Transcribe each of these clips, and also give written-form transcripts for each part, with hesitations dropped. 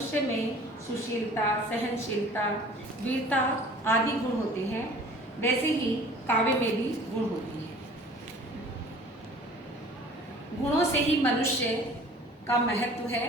मनुष्य में सुशीलता, सहनशीलता, वीरता आदि गुण होते हैं, वैसे ही काव्य में भी गुण होती है। गुणों से ही मनुष्य का महत्व है,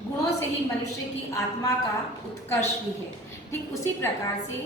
गुणों से ही मनुष्य की आत्मा का उत्कर्ष भी है। ठीक उसी प्रकार से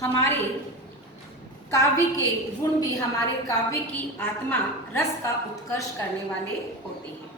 हमारे काव्य के गुण भी हमारे काव्य की आत्मा रस का उत्कर्ष करने वाले होते हैं।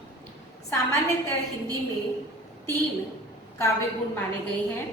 सामान्यतः हिंदी में 3 काव्य गुण माने गए हैं: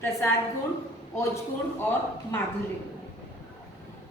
प्रसाद गुण, ओज गुण और माधुर्य गुण।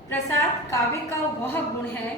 प्रसाद काव्य का वह गुण है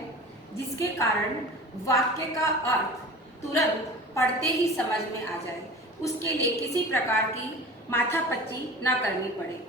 जिसके कारण वाक्य का अर्थ तुरंत पढ़ते ही समझ में आ जाए, उसके लिए किसी प्रकार की माथापच्ची न करनी पड़े।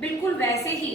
बिल्कुल वैसे ही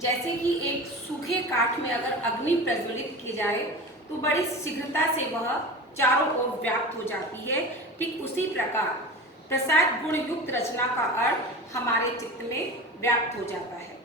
जैसे कि एक सूखे काठ में अगर अग्नि प्रज्वलित की जाए तो बड़ी शीघ्रता से वह चारों ओर व्याप्त हो जाती है, ठीक उसी प्रकार प्रसाद गुण युक्त रचना का अर्थ हमारे चित्त में व्याप्त हो जाता है।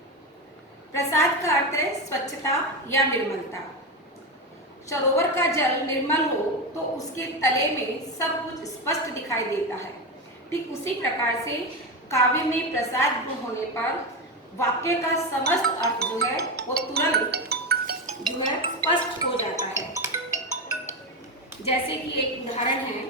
प्रसाद का अर्थ है स्वच्छता या निर्मलता। सरोवर का जल निर्मल हो तो उसके तले में सब कुछ स्पष्ट दिखाई देता है, ठीक उसी प्रकार से काव्य में प्रसाद गुण होने पर वाक्य का समस्त अर्थ जो है वो तुरंत जो है स्पष्ट हो जाता है। जैसे कि एक उदाहरण है: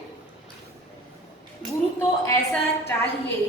गुरु तो ऐसा चाहिए,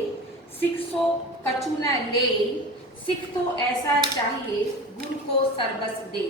सिख सो कछु न ले, सिख तो ऐसा चाहिए, गुरु को सर्वस दे।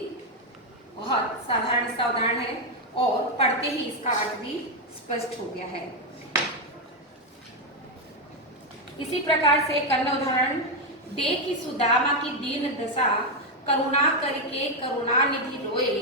बहुत साधारण सा उदाहरण है और पढ़ते ही इसका अर्थ भी स्पष्ट हो गया है। इसी प्रकार से एक अन्य उदाहरण: देखी सुदामा की दीन दशा, करुणा करके करुणा निधि रोए,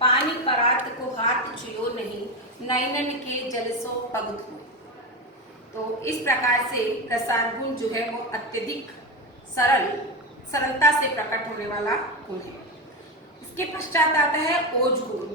पानी परात को हाथ छुयो नहीं, नैनन के जल सो पग धोए। तो इस प्रकार से प्रसाद गुण जो है वो अत्यधिक सरलता से प्रकट होने वाला गुण है। इसके पश्चात आता है ओज गुण।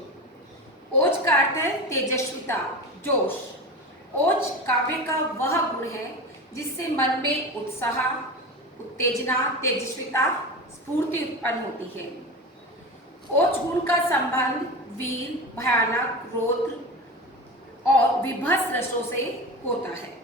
ओज का अर्थ है तेजस्विता, जोश। ओज काव्य का वह गुण है जिससे मन में उत्साह, उत्तेजना, तेजस्विता, स्फूर्ति उत्पन्न होती है। ओज गुण का संबंध वीर, भयानक, रौद्र और विभत्स रसों से होता है।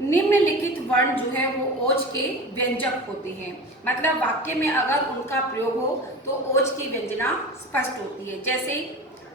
निम्नलिखित वर्ण जो है वो ओज के व्यंजक होते हैं, मतलब वाक्य में अगर उनका प्रयोग हो तो ओज की व्यंजना स्पष्ट होती है। जैसे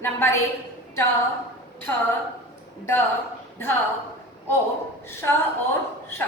नंबर 1 ट, ठ, ड, ढ और श और श।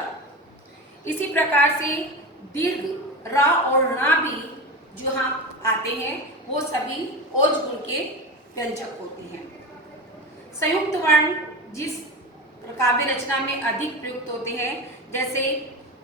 इसी प्रकार से दीर्घ र और ण भी जो यहाँ आते हैं वो सभी ओज गुण के व्यंजक होते हैं। संयुक्त वर्ण जिस काव्य रचना में अधिक प्रयुक्त होते हैं, जैसे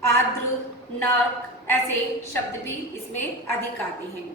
आर्द्र, नर्क, ऐसे शब्द भी इसमें अधिक आते हैं।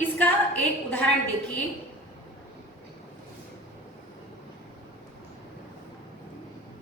इसका एक उदाहरण देखिए: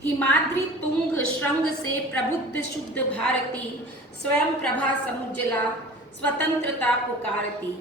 हिमाद्रि तुंग श्रृंग से प्रबुद्ध शुद्ध भारती, स्वयं प्रभा समुज्जला, स्वतंत्रता पुकारती।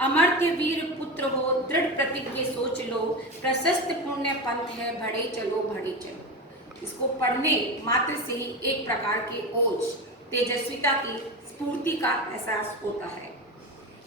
अमर्त्य वीर पुत्र हो, दृढ़ प्रतिज्ञ सोच लो, प्रशस्त पुण्य पंथ है, बढ़े चलो बढ़े चलो। इसको पढ़ने मात्र से ही एक प्रकार के ओज, तेजस्विता की स्फूर्ति का एहसास होता है।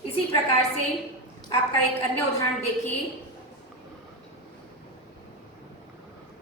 इसी प्रकार से आपका एक अन्य उदाहरण देखिए: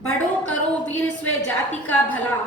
बढ़ो करो वीर स्व जाति का भला,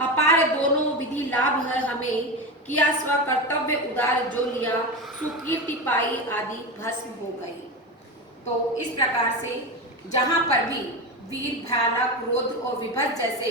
अपार दोनों विधि लाभ है हमें, किया स्व कर्तव्य उदार जो लिया, सुकीर्ति पाई आदि भस्म हो गई। तो इस प्रकार से जहाँ पर भी वीर, भयानक, रौद्र और विभत्स जैसे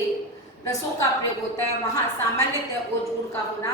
रसों का प्रयोग होता है वहाँ सामान्यतः ओज गुण का होना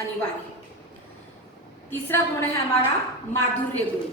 अनिवार्य है। तीसरा गुण है हमारा माधुर्य गुण।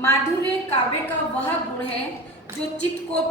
माधुर्य काव्य का वह गुण है जो चित्त को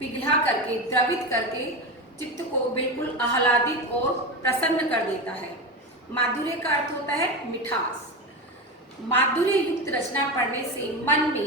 पिघला करके, द्रवित करके चित्त को बिल्कुल आह्लादित और प्रसन्न कर देता है। माधुर्य का अर्थ होता है मिठास। माधुर्य युक्त रचना पढ़ने से मन में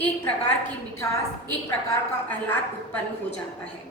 एक प्रकार की मिठास, एक प्रकार का आह्लाद उत्पन्न हो जाता है।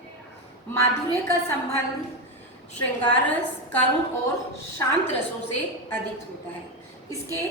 माधुर्य का संबंध श्रृंगार रस, करुण और शांत रसों से अधिक होता है। इसके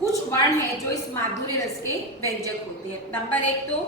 कुछ वर्ण हैं जो इस माधुर्य रस के व्यंजक होते हैं। नंबर 1 तो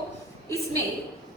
इसमें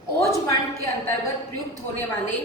ओज वर्ण के अंतर्गत प्रयुक्त होने वाले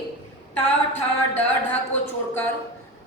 ट, ठ, ड, ढ को छोड़कर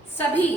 सभी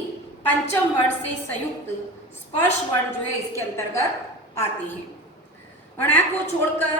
पंचम वर्ण से संयुक्त स्पर्श वर्ण जो है इसके अंतर्गत आते हैं। ण को छोड़कर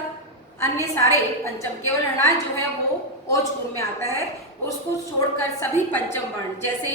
अन्य सारे पंचम, केवल णा जो है वो ओज गुण में आता है, उसको छोड़कर सभी पंचम वर्ण जैसे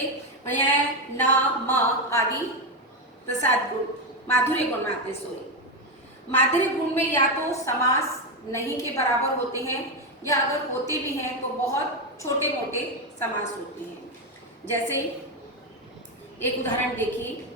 य, न, म आदि प्रसाद गुण माधुर्य गुण में आते हैं। सॉरी, माधुर्य गुण में या तो समास नहीं के बराबर होते हैं या अगर होते भी हैं तो बहुत छोटे मोटे समास होते हैं। जैसे एक उदाहरण देखिए,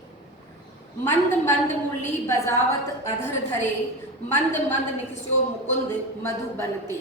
मंद मंद मुरली बजावत अधर धरे, मंद मंद निकस्यो मुकुंद मधुबन पे।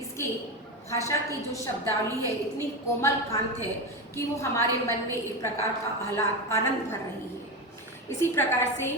इसकी भाषा की जो शब्दावली है इतनी कोमल कांत है कि वो हमारे मन में एक प्रकार का आनंद भर रही है। इसी प्रकार से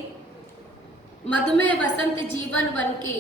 मधुमेह वसंत जीवन वन के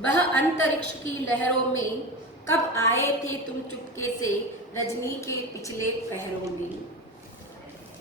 वह अंतरिक्ष की लहरों में, कब आए थे तुम चुपके से रजनी के पिछले पहरों में।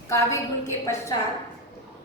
काव्य गुण के पश्चात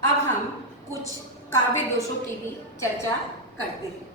अब हम कुछ काव्य दोषों की भी चर्चा करते हैं।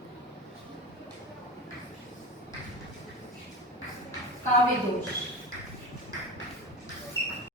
काव्य दोष,